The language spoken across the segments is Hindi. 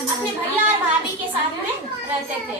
अपने भैया और भाभी के साथ में रहते थे,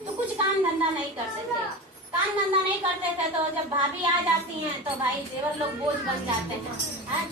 तो कुछ काम धंधा नहीं करते थे। काम धंधा नहीं करते थे तो जब भाभी आ जाती हैं तो भाई देवर लोग बोझ बन जाते हैं।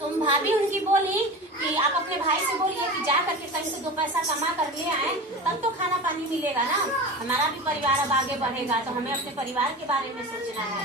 तो भाभी उनकी बोली कि आप अपने भाई से बोलिए कि जा करके कहीं से 2 पैसा कमा कर ले आए, तब तो खाना पानी मिलेगा ना, हमारा भी परिवार अब आगे बढ़ेगा, तो हमें अपने परिवार के बारे में सोचना है।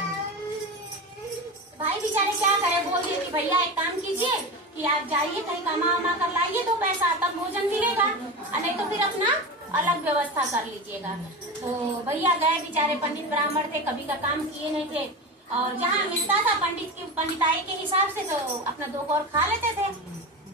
भाई बेचारे क्या करे, बोल दिए कि भैया एक काम कीजिए कि आप जाइए कहीं कमा वमा कर लाइए 2 पैसा, तब भोजन मिलेगा, नहीं तो फिर अपना अलग व्यवस्था कर लीजिएगा। तो भैया गए, बेचारे पंडित ब्राह्मण थे, कभी का काम किए नहीं थे, और जहाँ मिलता था पंडित की पंडिताई के हिसाब से तो अपना 2 कौर खा लेते थे।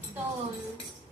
तो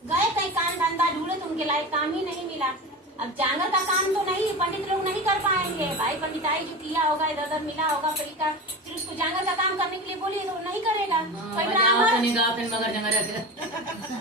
गए कहीं काम धंधा ढूंढे तो उनके लायक काम ही नहीं मिला। अब जांगर का काम तो नहीं पंडित लोग नहीं कर पाएंगे, भाई पंडिताई जो किया होगा इधर उधर मिला होगा पैसा, फिर उसको जांगर का काम करने के लिए बोलिए तो नहीं करेगा। कोई ब्राह्मण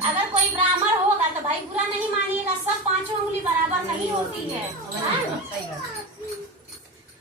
अगर कोई ब्राह्मण होगा तो भाई बुरा नहीं मानिएगा, सब 5 उंगली बराबर नहीं होती है।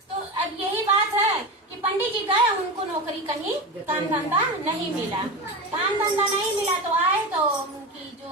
तो अब यही बात है कि पंडित जी गए, उनको नौकरी कहीं काम धंधा नहीं मिला, काम धंधा नहीं मिला तो आए, तो उनकी जो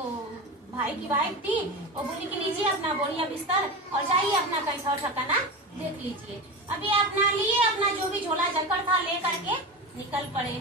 भाई की वाइफ थी वो बोली कि लीजिए अपना बोरिया बिस्तर और जाइए अपना कहीं और ठिकाना देख लीजिए। अभी अपना लिए अपना जो भी झोला जक्कड़ था ले करके निकल पड़े।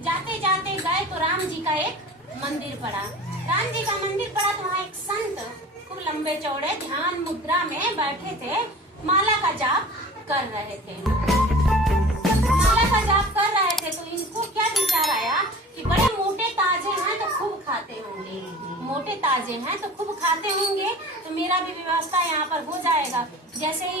जाते जाते गए तो राम जी का एक मंदिर पड़ा, राम जी का मंदिर पड़ा तो वहाँ एक संत खूब लंबे चौड़े ध्यान मुद्रा में बैठे थे, माला का जाप कर रहे थे, माला का जाप कर रहे थे। तो इनको क्या विचार आया कि बड़े मोटे ताजे हैं तो खूब खाते होंगे, मोटे ताजे हैं तो खूब खाते होंगे, तो मेरा भी व्यवस्था यहाँ पर हो जाएगा। जैसे ही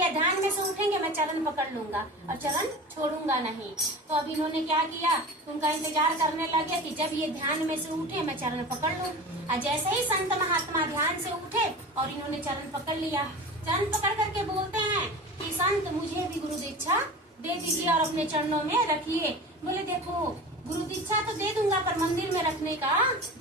ये ध्यान में से उठेंगे मैं चरण पकड़ लूंगा और चरण छोड़ूंगा नहीं। तो अब इन्होंने क्या किया, उनका इंतजार करने लगे कि जब ये ध्यान में से उठे मैं चरण पकड़ लूं। और जैसे ही संत महात्मा ध्यान से उठे और इन्होंने चरण पकड़ लिया, चरण पकड़ करके बोलते हैं कि संत मुझे भी गुरु दीक्षा दे दीजिए और अपने चरणों में रखिए। बोले देखो गुरु दीक्षा तो दे दूंगा पर मंदिर में रखने का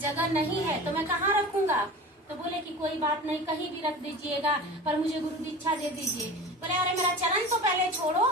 जगह नहीं है, तो मैं कहाँ रखूंगा। तो बोले कि कोई बात नहीं, कहीं भी रख दीजिएगा पर मुझे गुरु दीक्षा दे दीजिए। बोले अरे मेरा चरण तो पहले छोड़ो।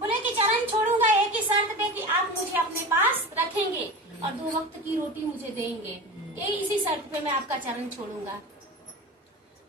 बोले कि चरण छोड़ूंगा एक ही शर्त पे कि आप मुझे अपने पास रखेंगे और 2 वक्त की रोटी मुझे देंगे, यही इसी शर्त पे मैं आपका चरण छोड़ूंगा।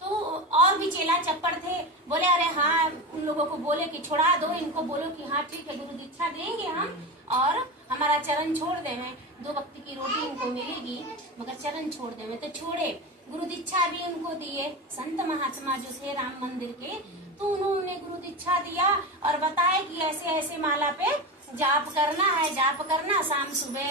तो और भी चेला चप्पड़ थे, बोले अरे हाँ, उन लोगों को बोले कि छोड़ा दो, इनको बोलो कि हाँ ठीक है गुरु दीक्षा देंगे हम और हमारा चरण छोड़ देवे, 2 वक्त की रोटी इनको मिलेगी मगर चरण छोड़ देवे। तो छोड़े, गुरु दीक्षा भी उनको दिए। संत महात्मा जो थे राम मंदिर के, तो उन्होंने गुरु दीक्षा दिया और बताया कि ऐसे ऐसे माला पे जाप करना है, जाप करना, शाम सुबह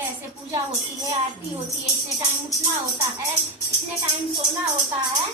ऐसे पूजा होती है, आरती होती है, इतने टाइम उठना होता है, इतने टाइम सोना होता है,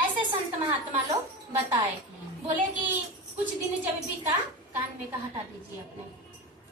ऐसे संत महात्मा लोग बताए। बोले कि कुछ दिन जब बीता, कान में का हटा दीजिए अपने,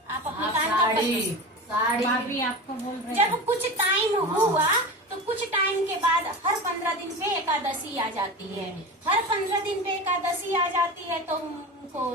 आप अपने कान साड़ी आपको बोल रहे जब कुछ टाइम हुआ तो कुछ टाइम के बाद हर 15 दिन पे एकादशी आ जाती है, हर 15 दिन पे एकादशी आ जाती है। तो उनको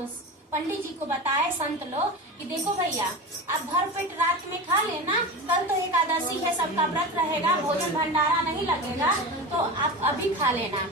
पंडित जी को बताए संत लोग कि देखो भैया आप भर पेट रात में खा लेना, कल तो एकादशी है, सबका व्रत रहेगा, भोजन भंडारा नहीं लगेगा, तो आप अभी खा लेना।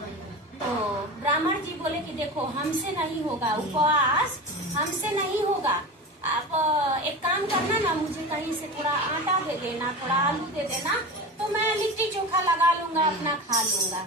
तो ब्राह्मण जी बोले कि देखो हमसे नहीं होगा, उपवास हमसे नहीं होगा, आप एक काम करना ना, मुझे कहीं से थोड़ा आटा दे देना, थोड़ा आलू दे देना, तो मैं लिट्टी चोखा लगा लूंगा, अपना खा लूंगा।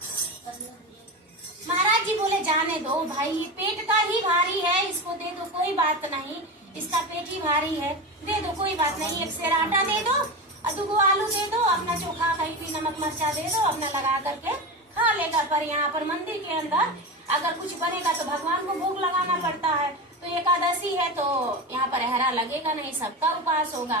महाराज जी बोले जाने दो भाई, ये पेट का ही भारी है, इसको दे दो कोई बात नहीं, इसका पेट ही भारी है, दे दो कोई बात नहीं, 1 सेर आटा दे दो और 2 आलू दे दो, अपना चोखा कहीं भी नमक मिर्चा दे दो, अपना लगा करके खा लेगा। पर यहाँ पर मंदिर के अंदर अगर कुछ बनेगा तो भगवान को भोग लगाना पड़ता है, तो एकादशी है तो यहाँ पर अहरा लगेगा नहीं, सबका उपवास होगा।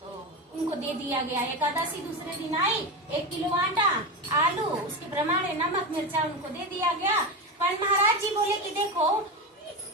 तो उनको दे दिया गया। एकादशी दूसरे दिन आई, 1 किलो आटा, आलू, उसके प्रमाण नमक मिर्चा उनको दे दिया गया। पर महाराज जी बोले कि देखो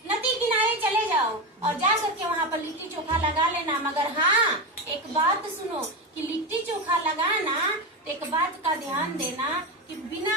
नदी किनारे चले जाओ और जा करके वहाँ पर लिट्टी चोखा लगा लेना, मगर हाँ एक बात सुनो कि लिट्टी चोखा लगाना तो एक बात का ध्यान देना कि बिना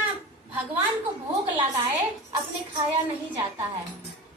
भगवान को भोग लगाए अपने खाया नहीं जाता है।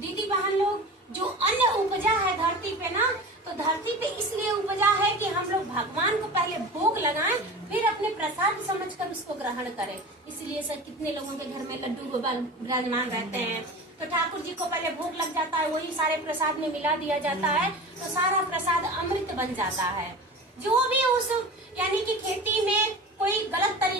दीदी बहन लोग, जो अन्न उपजा है धरती पे ना, तो धरती पे इसलिए उपजा है कि हम लोग भगवान को पहले भोग लगाएं, फिर अपने प्रसाद समझकर उसको ग्रहण करें। इसलिए सर कितने लोगों के घर में लड्डू गोपाल विराजमान रहते हैं, तो ठाकुर जी को पहले भोग लग जाता है, वही सारे प्रसाद में मिला दिया जाता है, तो सारा प्रसाद अमृत बन जाता है। जो भी उस यानी कि खेती में कोई गलत तरीके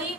कोई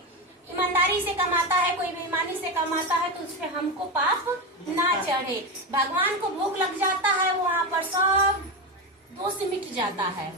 ईमानदारी से कमाता है, कोई बेईमानी से कमाता है, तो उसपे हमको पाप ना चढ़े। भगवान को भूख लग जाता है, वहाँ पर सब दोष मिट जाता है।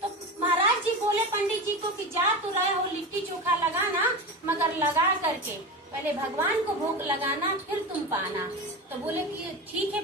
तो महाराज जी बोले पंडित जी को कि जा तू रहे हो लिट्टी चोखा लगाना, मगर लगा करके पहले भगवान को भोग लगाना, फिर तुम पाना। तो बोले कि ठीक है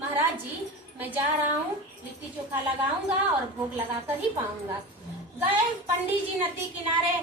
महाराज जी, मैं जा रहा हूँ, लिट्टी चोखा लगाऊंगा और भोग लगा कर ही पाऊंगा। गए पंडित जी नदी किनारे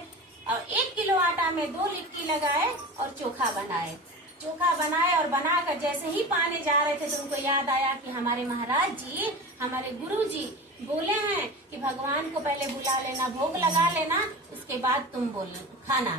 और 1 किलो आटा में 2 लिट्टी लगाए और चोखा बनाए। चोखा बनाए और बनाकर जैसे ही पाने जा रहे थे तो उनको याद आया कि हमारे महाराज जी, हमारे गुरु जी बोले हैं कि भगवान को पहले बुला लेना, भोग लगा लेना, उसके बाद तुम बोल खाना।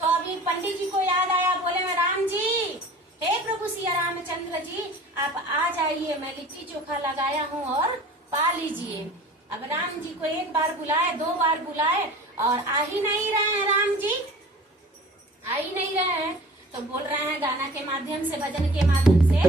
तो अभी पंडित जी को याद आया, बोले मैं राम जी, हे प्रभु सिया रामचंद्र जी, आप आ जाइए, मैं लिट्टी चोखा लगाया हूँ और पा लीजिए। अब राम जी को 1 बार बुलाए, 2 बार बुलाए और आ ही नहीं रहे हैं राम जी, आ ही नहीं रहे हैं। तो बोल रहे हैं गाना के माध्यम से, भजन के माध्यम से,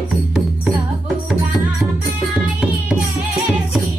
प्रभु राम आई रे, श्री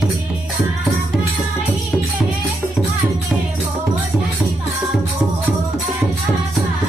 राम आई रे, आगे भोजन का भोग लगाई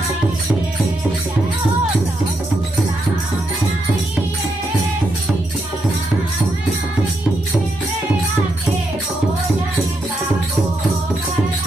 रे, जय हो प्रभु राम आई रे, श्री राम आई रे, आगे भोजन का भोग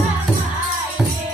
लगाई रे।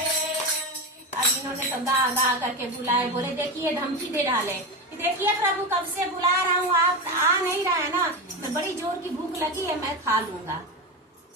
अब इन्होंने तो गा गा करके बुलाए, बोले देखिए धमकी दे डाले कि देखिए प्रभु कब से बुला रहा हूँ, आप आ नहीं रहा है ना, तो बड़ी जोर की भूख लगी है, मैं खा लूंगा।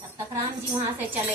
तब तक राम जी वहाँ से चले।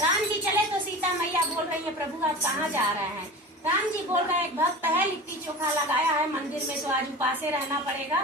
राम जी चले तो सीता मैया बोल रही है प्रभु आप कहाँ जा रहे हैं। राम जी बोल रहे हैं एक भक्त है, लिट्टी चोखा लगाया है मंदिर में, तो आज उपासे रहना पड़ेगा।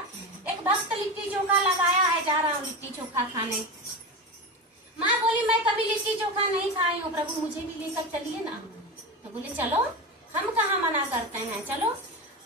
एक भक्त लिट्टी चोखा लगाया है, जा रहा हूँ लिट्टी चोखा खाने। माँ बोली मैं कभी लिट्टी चोखा नहीं खाई हूँ, प्रभु मुझे भी लेकर चलिए ना। तो बोले चलो, हम कहाँ मना करते हैं, चलो।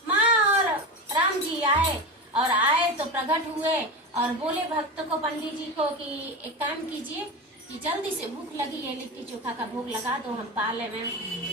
माँ और राम जी आए और आए तो प्रकट हुए और बोले भक्त को, पंडित जी को कि एक काम कीजिए कि जल्दी से भूख लगी है, लिट्टी चोखा का भोग लगा दो, हम पाले में।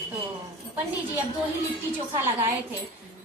तो पंडित जी अब 2 ही लिट्टी चोखा लगाए थे,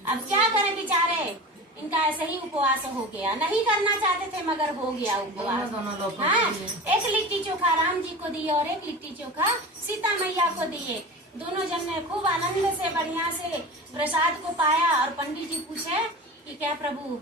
अब क्या करें बेचारे, इनका ऐसे ही उपवास हो गया। नहीं करना चाहते थे मगर हो गया उपवास। हाँ, 1 लिट्टी चोखा राम जी को दिए और 1 लिट्टी चोखा सीता मैया को दिए। दोनों जन ने खूब आनंद से बढ़िया से प्रसाद को पाया। और पंडित जी पूछे कि क्या प्रभु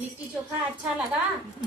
लिट्टी चोखा अच्छा लगा?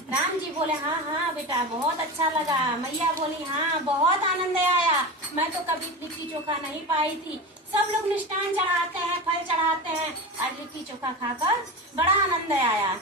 राम जी बोले हाँ हाँ बेटा बहुत अच्छा लगा। मैया बोली हाँ बहुत आनंद आया, मैं तो कभी लिट्टी चोखा नहीं पाई थी। सब लोग मिष्ठान चढ़ाते हैं, फल चढ़ाते हैं, आज लिट्टी चोखा खाकर बड़ा आनंद आया।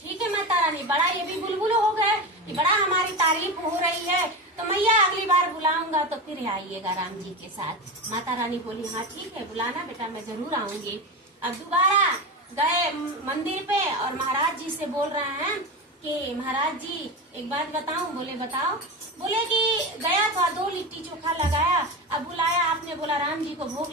ठीक है माता रानी, बड़ा ये भी बुलबुल हो गए कि बड़ा हमारी तारीफ हो रही है, तो मैया अगली बार बुलाऊंगा तो फिर आइएगा राम जी के साथ। माता रानी बोली हाँ ठीक है बुलाना बेटा, मैं जरूर आऊंगी। अब दोबारा गए मंदिर पे और महाराज जी से बोल रहे हैं कि महाराज जी एक बात बताऊं? बोले बताओ। बोले कि गया था 2 लिट्टी चोखा लगाया, अब बुलाया आपने, बोला राम जी को भोग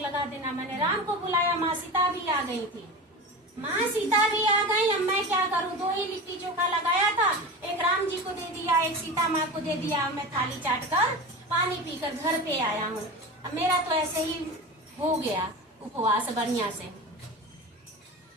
लगा देना। मैंने राम को बुलाया, माँ सीता भी आ गई थी, माँ सीता भी आ गई, अब मैं क्या करूँ? 2 ही लिट्टी चोखा लगाया था, एक राम जी को दे दिया, एक सीता माँ को दे दिया। मैं थाली चाट कर पानी पीकर घर पे आया हूँ। अब मेरा तो ऐसे ही हो गया उपवास बढ़िया से।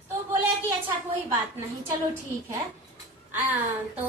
तो बोले कि अच्छा कोई बात नहीं, चलो ठीक है। तो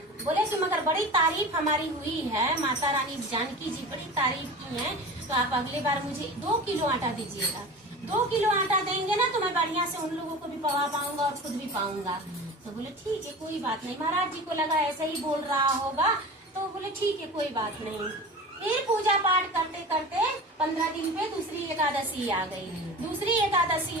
बोले कि मगर बड़ी तारीफ हमारी हुई है, माता रानी जानकी जी बड़ी तारीफ की है, तो आप अगली बार मुझे 2 किलो आटा दीजिएगा। 2 किलो आटा देंगे ना तो मैं बढ़िया से उन लोगों को भी पवा पाऊंगा और खुद भी पाऊंगा। तो बोले ठीक है कोई बात नहीं। महाराज जी को लगा ऐसे ही बोल रहा होगा, तो बोले ठीक है कोई बात नहीं। फिर पूजा पाठ करते करते 15 दिन पे दूसरी एकादशी आ गई। दूसरी एकादशी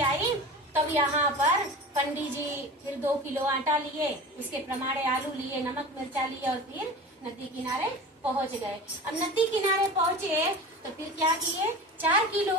आई तब यहाँ पर पंडित जी फिर 2 किलो आटा लिए, उसके प्रमाणे आलू लिए, नमक मिर्चा लिए और फिर नदी किनारे पहुँच गए। अब नदी किनारे पहुँचे तो फिर क्या किए, 4 किलो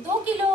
2 किलो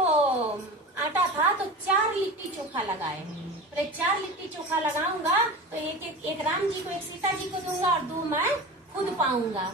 आटा था तो 4 लिट्टी चोखा लगाए। तो 4 लिट्टी चोखा लगाऊंगा तो एक राम जी को, एक सीता जी को दूंगा और 2 मैं खुद पाऊंगा।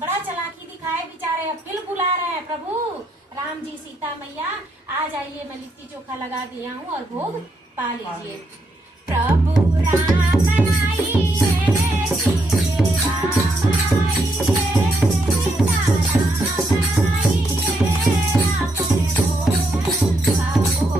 बड़ा चालाकी दिखाए बेचारे। अब फिर बुला रहे हैं प्रभु राम जी सीता मैया आ जाइए, मैं लिट्टी चोखा लगा दिया हूँ और भोग पा लीजिए। प्रभु राम आई रे, सीते राम आई रे, सीता राम आई रे, अपने भोजन का भोग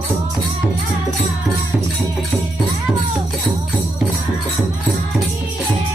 लगाए रे। प्रभु राम आई रे,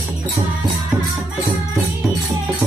सीता राम आई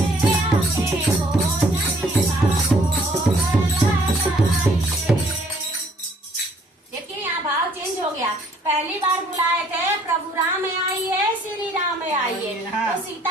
रे, अपने भोजन का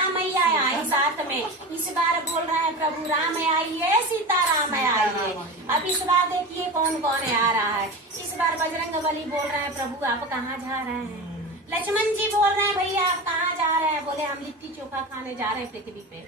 सीता मैया आई साथ में। इस बार बोल रहे हैं प्रभु राम आइए, सीता राम आइए। अब इस बार देखिए कौन कौन आ रहा है। इस बार बजरंग बली बोल रहे हैं प्रभु आप कहाँ जा रहे हैं। लक्ष्मण जी बोल रहे हैं भैया आप कहाँ जा रहे हैं। बोले हम लिट्टी चोखा खाने जा रहे हैं पृथ्वी पे।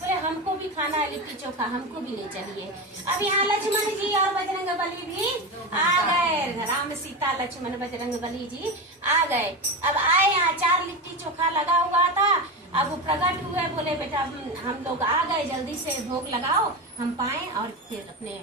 बोले हमको भी खाना है लिट्टी चोखा, हमको भी ले चलिए। अब यहाँ लक्ष्मण जी और बजरंग बली भी आ गए। राम सीता लक्ष्मण बजरंग बली जी आ गए। अब आए यहाँ 4 लिट्टी चोखा लगा हुआ था। अब वो प्रकट हुए, बोले बेटा हम लोग आ गए, जल्दी से भोग लगाओ हम पाए और फिर अपने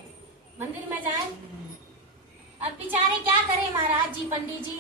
मंदिर में जाए। अब बेचारे क्या करे महाराज जी, पंडित जी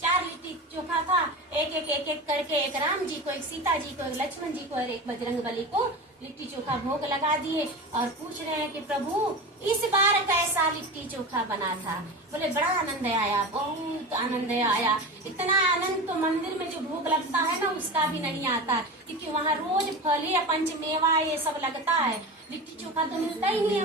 4 लिट्टी चोखा था, एक एक करके एक राम जी को, एक सीता जी को, एक लक्ष्मण जी को और एक बजरंग बली को लिट्टी चोखा भोग लगा दिए। और पूछ रहे हैं कि प्रभु इस बार कैसा लिट्टी चोखा बना था। बोले बड़ा आनंद आया, बहुत आनंद आया। इतना आनंद तो मंदिर में जो भोग लगता है ना उसका भी नहीं आता, क्योंकि वहाँ रोज फल या पंचमेवा ये सब लगता है। लिट्टी चोखा तो मिलता ही नहीं है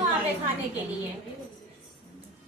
वहाँ पे खाने के लिए।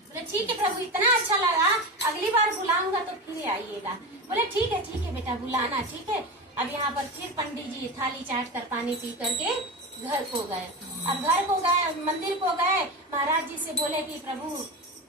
बोले ठीक है प्रभु इतना अच्छा लगा, अगली बार बुलाऊंगा तो फिर आइएगा। बोले ठीक है बेटा बुलाना, ठीक है। अब यहाँ पर फिर पंडित जी थाली चाट कर पानी पी करके घर को गए। अब घर को गए, मंदिर को गए, महाराज जी से बोले कि प्रभु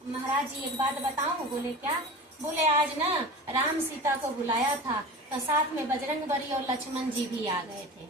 महाराज जी एक बात बताऊं। बोले क्या। बोले आज ना राम सीता को बुलाया था तो साथ में बजरंग बली और लक्ष्मण जी भी आ गए थे।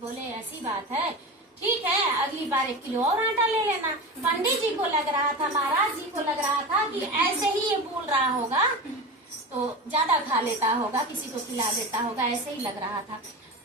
बोले ऐसी बात है, ठीक है अगली बार 1 किलो और आटा ले लेना। पंडित जी को लग रहा था, महाराज जी को लग रहा था कि ऐसे ही ये बोल रहा होगा तो ज्यादा खा लेता होगा, किसी को खिला देता होगा, ऐसे ही लग रहा था।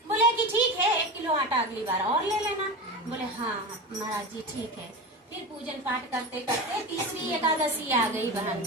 बोले कि ठीक है 1 किलो आटा अगली बार और ले लेना। बोले हाँ महाराज जी ठीक है। फिर पूजन पाठ करते करते तीसरी एकादशी आ गई बहन।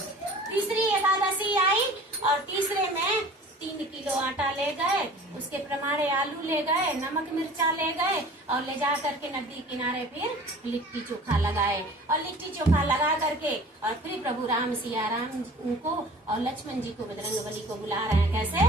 तीसरी एकादशी आई और तीसरे में 3 किलो आटा ले गए, उसके प्रमाणे आलू ले गए, नमक मिर्चा ले गए और ले जा करके नदी किनारे फिर लिट्टी चोखा लगाए। और लिट्टी चोखा लगा करके और फिर प्रभु राम सिया राम को और लक्ष्मण जी को बजरंग बली को बुला रहे हैं। कैसे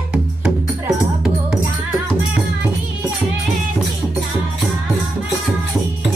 प्रभु राम आइए, सीता राम आइए, लक्ष्मण राम आइए, हनुमत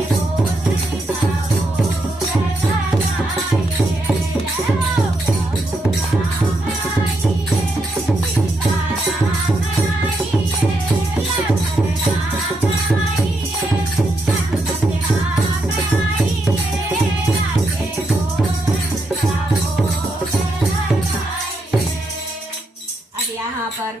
राम पर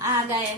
आ गए।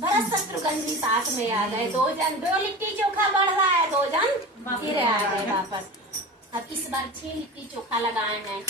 भरत शत्रुघ्न जी साथ में आ गए। 2 जन, 2 लिट्टी चोखा बढ़ रहा है, 2 जन फिर आ गए वापस। अब इस बार 6 लिट्टी चोखा लगाए हैं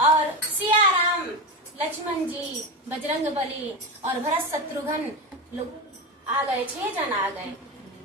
और सिया राम लक्ष्मण जी बजरंग बली और भरत शत्रुघ्न लोग आ गए। 6 जन आ गए,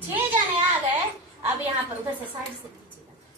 6 जन आ गए। अब यहाँ पर उधर से साइड से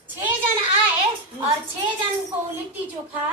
6 जन आए और 6 जन को लिट्टी चोखा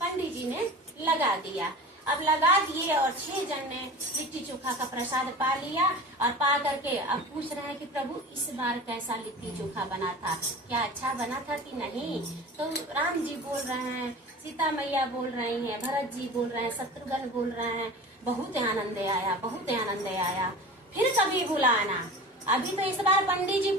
पंडित जी ने लगा दिया। अब लगा दिए और 6 जन ने लिट्टी चोखा का प्रसाद पा लिया और पा करके अब पूछ रहे हैं कि प्रभु इस बार कैसा लिट्टी चोखा बना था, क्या अच्छा बना था कि नहीं। तो राम जी बोल रहे हैं, सीता मैया बोल रही हैं, भरत जी बोल रहे हैं, शत्रुघ्न बोल रहे हैं बहुत आनंद आया, बहुत आनंद आया, फिर कभी बुलाना। अभी तो इस बार पंडित जी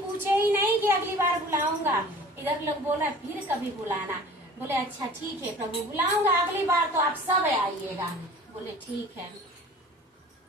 पूछे ही नहीं कि अगली बार बुलाऊंगा, इधर लोग बोल रहे फिर कभी बुलाना। बोले अच्छा ठीक है प्रभु बुलाऊंगा, अगली बार तो आप सब आइएगा। बोले ठीक है।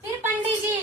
फिर पंडित जी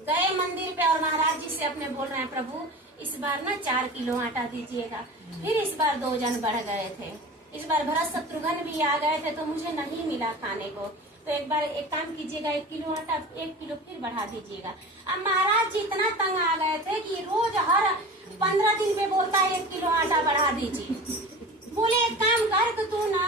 गए मंदिर पे और महाराज जी से अपने बोल रहे हैं प्रभु इस बार ना 4 किलो आटा दीजिएगा। फिर इस बार 2 जन बढ़ गए थे। इस बार भरत शत्रुघ्न भी आ गए थे तो मुझे नहीं मिला खाने को। तो एक बार एक काम कीजिएगा 1 किलो आटा 1 किलो फिर बढ़ा दीजिएगा। अब महाराज जी इतना तंग आ गए थे कि रोज हर 15 दिन पे बोलता है 1 किलो आटा बढ़ा दीजिए। बोले एक काम कर तो तू ना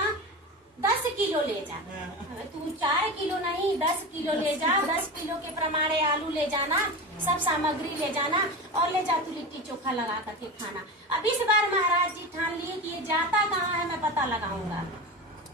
10 किलो ले जा, तू 4 किलो नहीं 10 किलो ले जा। 10 किलो के प्रमाणे आलू ले जाना, सब सामग्री ले जाना और ले जा तू लिट्टी चोखा लगा करके खाना। अब इस बार महाराज जी ठान लिए कि ये जाता कहाँ है मैं पता लगाऊंगा।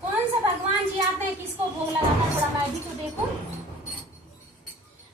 कौन से भगवान जी आते हैं, किसको भोग लगाता, थोड़ा मैं भी तो देखूं।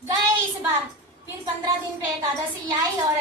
गए इस बार फिर 15 दिन पे एकादशी आई और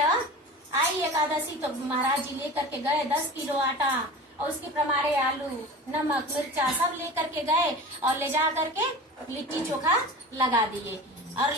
आई एकादशी तो महाराज जी लेकर के गए 10 किलो आटा और उसके प्रमाणे आलू नमक मिर्चा सब लेकर के गए और ले जा करके लिट्टी चोखा लगा दिए। और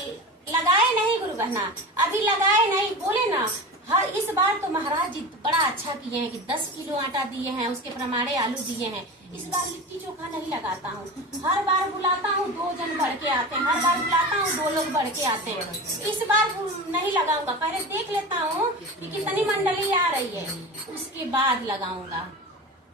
लगाए नहीं गुरु बहना, अभी लगाए नहीं, बोले ना हर इस बार तो महाराज जी बड़ा अच्छा किए हैं कि 10 किलो आटा दिए हैं, उसके प्रमाणे आलू दिए हैं। इस बार लिट्टी चोखा नहीं लगाता हूँ। हर बार बुलाता हूँ 2 जन बढ़ के आते हैं, हर बार बुलाता हूँ 2 लोग बढ़ के आते हैं। इस बार नहीं लगाऊंगा, पहले देख लेता हूँ कि कितनी मंडली आ रही है, उसके बाद लगाऊंगा।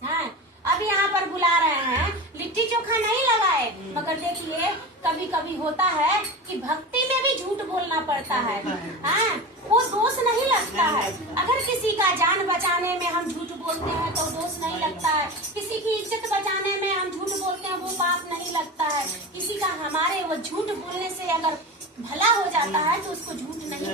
हाँ, अब यहाँ पर बुला रहे हैं, लिट्टी चोखा नहीं लगाए, मगर देखिए कभी कभी होता है कि भक्ति में भी झूठ बोलना पड़ता है। हाँ, वो दोष नहीं लगता है। अगर किसी का जान बचाने में हम झूठ बोलते हैं तो दोष नहीं लगता है, किसी की इज्जत बचाने में हम झूठ बोलते हैं वो पाप नहीं लगता है, किसी का हमारे वो झूठ बोलने से अगर भला हो जाता है तो उसको झूठ नहीं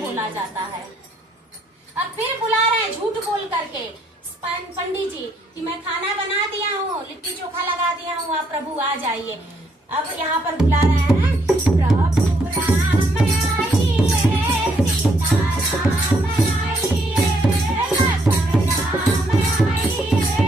बोला जाता है। अब फिर बुला रहे हैं झूठ बोल करके पंडित जी कि मैं खाना बना दिया हूँ, लिट्टी चोखा लगा दिया हूँ, आप प्रभु आ जाइए। अब यहाँ पर बुला रहे हैं प्रभु राम आइए, सीता राम आइए, लक्ष्मण राम आइए, हनुमत राम आइए,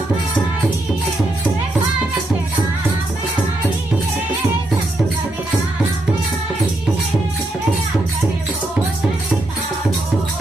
भारत राम आइए, शंकर राम आइए, आकर भोजन का भोग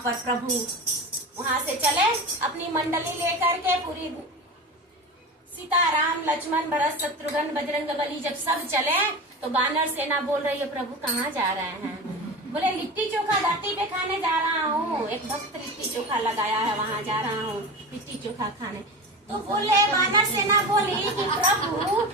पर प्रभु वहां से चले अपनी मंडली लेकर के, पूरी सीता राम लक्ष्मण भरत शत्रुघ्न बजरंगबली जब सब चले तो वानर सेना बोल रही है प्रभु कहाँ जा रहे हैं? बोले लिट्टी चोखा धरती पे खाने जा रहा हूँ, एक भक्त लिट्टी चोखा लगाया है वहाँ जा रहा हूँ लिट्टी चोखा खाने। तो बोले वानर सेना बोली कि प्रभु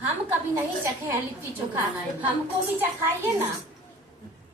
हम कभी नहीं चखे हैं लिट्टी चोखा, हमको भी चखाइए ना।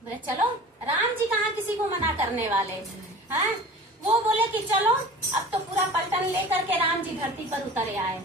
बोले चलो, राम जी कहाँ किसी को मना करने वाले हैं। वो बोले कि चलो, अब तो पूरा पलटन लेकर के राम जी धरती पर उतरे आए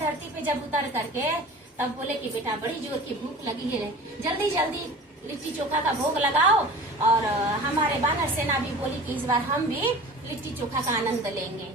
धरती पे जब उतर करके तब बोले कि बेटा बड़ी जोर की भूख लगी है, जल्दी जल्दी लिट्टी चोखा का भोग लगाओ। और हमारे वानर सेना भी बोली कि इस बार हम भी लिट्टी चोखा का आनंद लेंगे।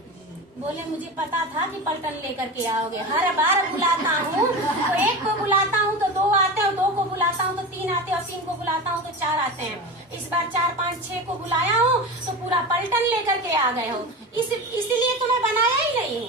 बोले मुझे पता था कि पलटन लेकर के आओगे, हर बार बुलाता हूँ तो 1 को बुलाता हूँ तो 2 आते हैं, 2 को बुलाता हूँ तो 3 आते हैं, और 3 को बुलाता हूँ तो 4 आते हैं। इस बार 4, 5, 6 को बुलाया हूँ तो पूरा पलटन लेकर के आ गए हो, इसलिए तो मैं बनाया ही नहीं।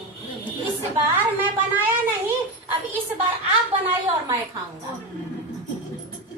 इस बार मैं बनाया नहीं, अब इस बार आप बनाइए और मैं खाऊंगा।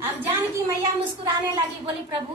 अब जानकी मैया मुस्कुराने लगी, बोली प्रभु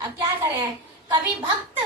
अब क्या करें, कभी भक्त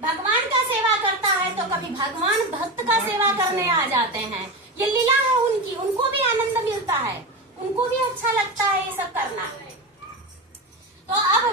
भगवान का सेवा करता है तो कभी भगवान भक्त का सेवा करने आ जाते हैं। ये लीला है उनकी, उनको भी आनंद मिलता है, उनको भी अच्छा लगता है ये सब करना। तो अब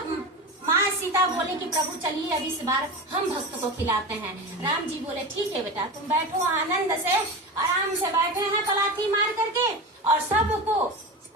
माँ सीता बोले कि प्रभु चलिए अब इस बार हम भक्त को खिलाते हैं। राम जी बोले ठीक है बेटा तुम बैठो, आनंद से आराम से बैठे हैं पलाथी मार करके, और सबको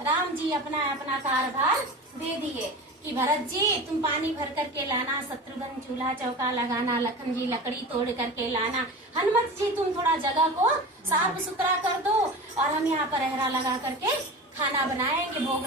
राम जी अपना अपना कारभार दे दिए कि भरत जी तुम पानी भर करके लाना, शत्रुघ्न चूल्हा चौका लगाना, लखन जी लकड़ी तोड़ करके लाना, हनुमत जी तुम थोड़ा जगह को साफ सुथरा कर दो, और हम यहाँ पर रहरा लगा करके खाना बनाएंगे, भोग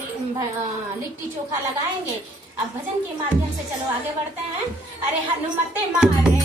लिट्टी चोखा लगाएंगे। अब भजन के माध्यम से चलो आगे बढ़ते हैं। अरे हनुमत मारे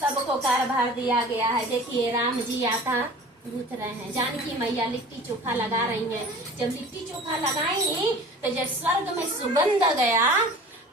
सबको कारभार दिया गया है। देखिए राम जी आता गूंथ रहे हैं, जानकी मैया लिट्टी चोखा लगा रही हैं। जब लिट्टी चोखा लगाएंगी तो जब स्वर्ग में सुगंध गया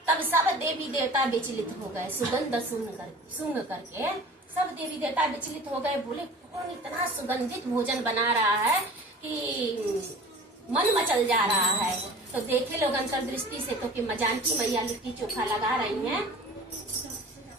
तब सब देवी देवता विचलित हो गए। सुगंध सुन करके सब देवी देवता विचलित हो गए। बोले कौन इतना सुगंधित भोजन बना रहा है कि मन मचल जा रहा है। तो देखे लोग अंतर्दृष्टि से तो कि जानकी मैया लिट्टी चोखा लगा रही हैं।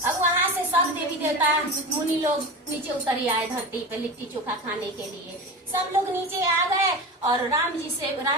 अब वहां से सब देवी देवता मुनि लोग नीचे उतर आए धरती पे लिट्टी चोखा खाने के लिए। सब लोग नीचे आ गए और राम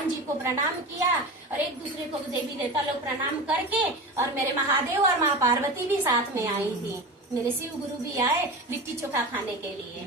जी को प्रणाम किया और एक दूसरे को देवी देवता लोग प्रणाम करके, और मेरे महादेव और माँ पार्वती भी साथ में आई थी। मेरे शिव गुरु भी आए लिट्टी चोखा खाने के लिए।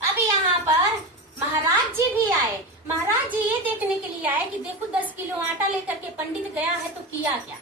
अब यहाँ पर महाराज जी भी आए। महाराज जी ये देखने के लिए आए कि देखो 10 किलो आटा लेकर के पंडित गया है तो किया क्या,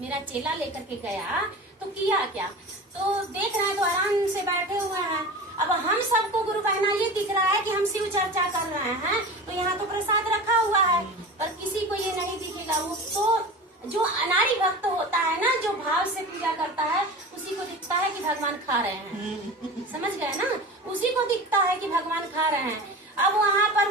मेरा चेला लेकर के गया तो किया क्या। तो देख रहे हैं तो आराम से बैठे हुए हैं। अब हम सबको गुरु बहना ये दिख रहा है कि हम शिव चर्चा कर रहे हैं, तो यहाँ तो प्रसाद रखा हुआ है, पर किसी को ये नहीं दिखेगा। वो तो जो अनाड़ी भक्त होता है ना, जो भाव से पूजा करता है, उसी को दिखता है कि भगवान खा रहे हैं। समझ गए ना, उसी को दिखता है कि भगवान खा रहे हैं। अब वहाँ पर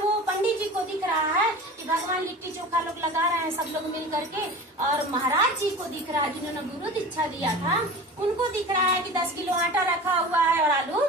वो पंडित जी को दिख रहा है कि भगवान लिट्टी चोखा लोग लगा रहे हैं सब लोग मिल करके, और महाराज जी को दिख रहा है जिन्होंने गुरु दीक्षा दिया था, उनको दिख रहा है कि 10 किलो आटा रखा हुआ है और आलू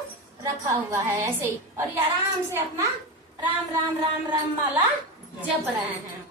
रखा हुआ है ऐसे ही, और ये आराम से अपना राम राम राम राम माला जप रहे हैं।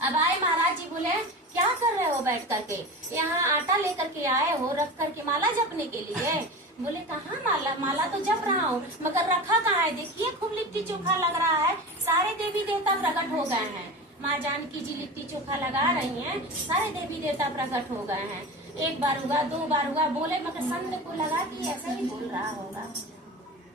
अब आए महाराज जी, बोले क्या कर रहे हो बैठ करके, यहाँ आटा लेकर के आए हो रख करके माला जपने के लिए। बोले कहाँ माला तो जप रहा हूँ, मगर रखा कहाँ है। देखिए खूब लिट्टी चोखा लग रहा है, सारे देवी देवता प्रकट हो गए हैं। माँ जानकी जी लिट्टी चोखा लगा रही हैं, सारे देवी देवता प्रकट हो गए हैं। एक बार हुआ, 2 बार हुआ, बोले मगर संत को लगा कि ऐसा ही बोल रहा होगा।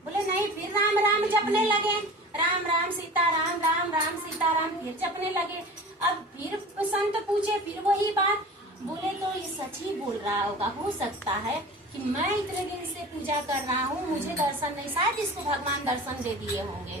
बोले नहीं, फिर राम राम जपने लगे, राम राम सीताराम राम राम सीताराम, फिर जपने लगे। अब फिर संत पूछे, फिर वही बात। बोले तो ये सच ही बोल रहा होगा, हो सकता है कि मैं इतने दिन से पूजा कर रहा हूँ, मुझे दर्शन नहीं, शायद इसको भगवान दर्शन दे दिए होंगे।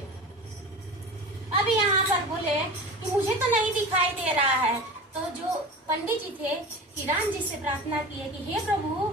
अब यहाँ पर बोले कि मुझे तो नहीं दिखाई दे रहा है। तो जो पंडित जी थे कि राम जी से प्रार्थना की है कि हे प्रभु,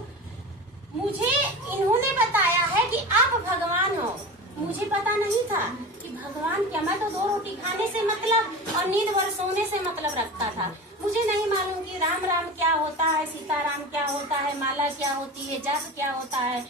मुझे इन्होंने बताया है कि आप भगवान हो, मुझे पता नहीं था कि भगवान क्या। मैं तो 2 रोटी खाने से मतलब और नींद भर सोने से मतलब रखता था। मुझे नहीं मालूम कि राम राम क्या होता है, सीताराम क्या होता है, माला क्या होती है, जाप क्या होता है,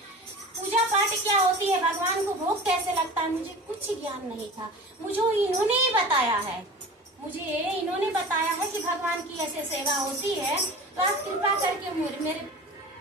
पूजा पाठ क्या होती है, भगवान को भोग कैसे लगता है, मुझे कुछ ज्ञान नहीं था। मुझे इन्होंने ही बताया है, मुझे इन्होंने बताया है कि भगवान की ऐसे सेवा होती है। तो आप कृपा करके मेरे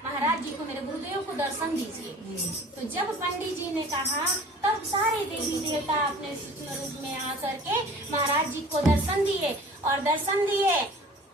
महाराज जी को, मेरे गुरुदेव को दर्शन दीजिए। तो जब पंडित जी ने कहा, तब सारे देवी देवता अपने सूक्ष्म रूप में आकर के महाराज जी को दर्शन दिए। और दर्शन दिए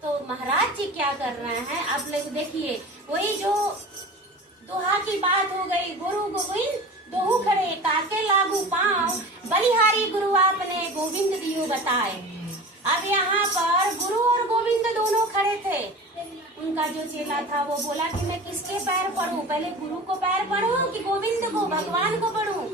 तो महाराज जी क्या कर रहे हैं आप लोग देखिए। वही जो दोहा की बात हो गई, गुरु गोविंद दोहू खड़े, ताके लागू पाँव, बलिहारी गुरु आपने गोविंद दियो बताए। अब यहाँ पर गुरु और गोविंद दोनों खड़े थे। उनका जो चेला था वो बोला कि मैं किसके पैर पढ़ूं, पहले गुरु को पैर पढ़ूं कि गोविंद को, भगवान को पढ़ूं।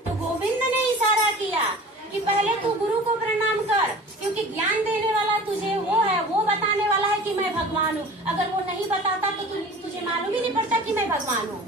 तो गोविंद ने इशारा किया कि पहले तू गुरु को प्रणाम कर, क्योंकि ज्ञान देने वाला तुझे वो है, वो बताने वाला है कि मैं भगवान हूँ। अगर वो नहीं बताता तो तुझे मालूम ही नहीं पड़ता कि मैं भगवान हूँ,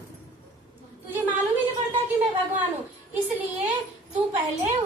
तुझे मालूम ही नहीं पड़ता कि मैं भगवान हूँ। इसलिए तू पहले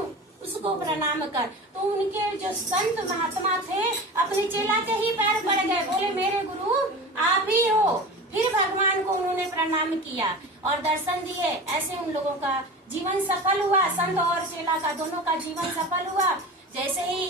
उसको प्रणाम कर। तो उनके जो संत महात्मा थे अपने चेला के ही पैर पड़ गए, बोले मेरे गुरु आप ही हो। फिर भगवान को उन्होंने प्रणाम किया और दर्शन दिए। ऐसे उन लोगों का जीवन सफल हुआ, संत और चेला का दोनों का जीवन सफल हुआ। जैसे ही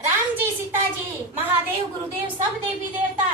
राम जी, सीता जी, महादेव, गुरुदेव, सब देवी देवता,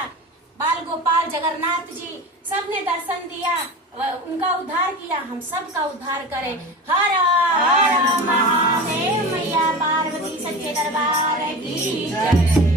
बाल गोपाल, जगन्नाथ जी, सब ने दर्शन दिया, उनका उद्धार किया। हम सब का उद्धार करें। हर हर महादेव, मैया पार्वती सच्चे दरबार की जय।